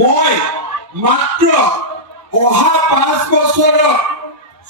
মই মাত্ৰ অহা 5 বছৰত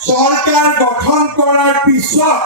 চৰকাৰ গঠন কৰাৰ পিছত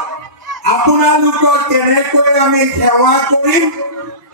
আপোনালোকক কেনেকৈ আমি সেৱা কৰিম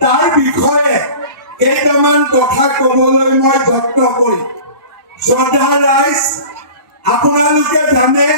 তাৰ বিষয়ে কেইটামান কথা ক'বলৈ মই যত্ন কৰিম। শ্ৰদ্ধা ৰাইজ, আপোনালোকে জানে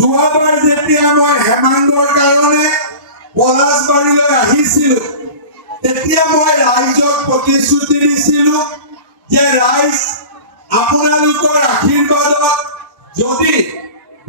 যোৱাবাৰ যেতিয়া মই হেমাংগৰ কাৰণে পলাশবাৰীলৈ আহিছিলোঁ তেতিয়া মই ৰাইজক প্ৰতিশ্ৰুতি দিছিলোঁ যে ৰাইজ আপোনালোকৰ আশীৰ্বাদত যদি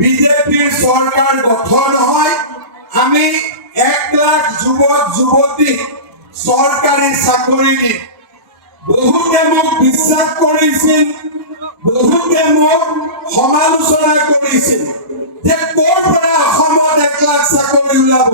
বিজেপিৰ চৰকাৰ গঠন হয় আমি 1 লাখ যুৱক যুৱতীক চৰকাৰী চাকৰি দিম। বহুতে মোক বিশ্বাস কৰিছিল, বহুতে মোক সমালোচনা কৰিছিল যে ক'ৰ পৰা অসমত 1 লাখ চাকৰি ওলাব,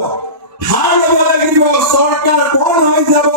ধাৰ ল'ব লাগিব, চৰকাৰ বন্ধ হৈ যাব,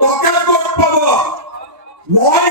টকা ক'ত পাব। মই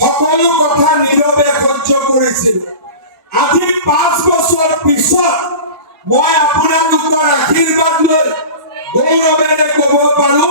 সকলো কথা নীৰৱে সহ্য কৰিছিলোঁ। আজি 5 বছৰ পিছত মই আপোনালোকৰ আশীৰ্বাদ লৈ গৌৰৱেৰে ক'ব পাৰো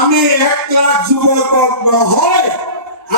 আমি 1 লাখ যুৱকক নহয়,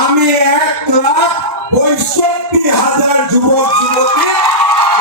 আমি 1,65,000 যুৱক যুৱতী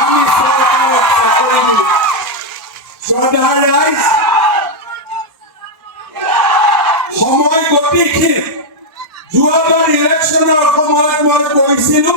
আমি চৰকাৰক চাকৰি দিম। শ্ৰদ্ধা ৰাইজ, সময় গতিশীল। যোৱাবাৰ ইলেকশ্যনৰ সময়ত মই কৈছিলো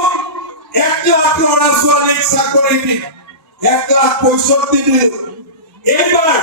1 লাখ ল'ৰা ছোৱালীক চাকৰি দিম, 1,65,000 দিম। এইবাৰ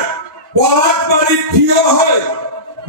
পলাশবাৰীত থিয় হৈ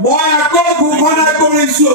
মই আকৌ ঘোষণা কৰিছো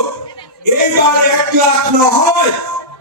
এইবাৰ 1 লাখ নহয়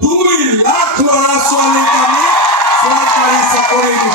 2 লাখ ল'ৰা ছোৱালীক আমি চৰকাৰী চাকৰি দিম।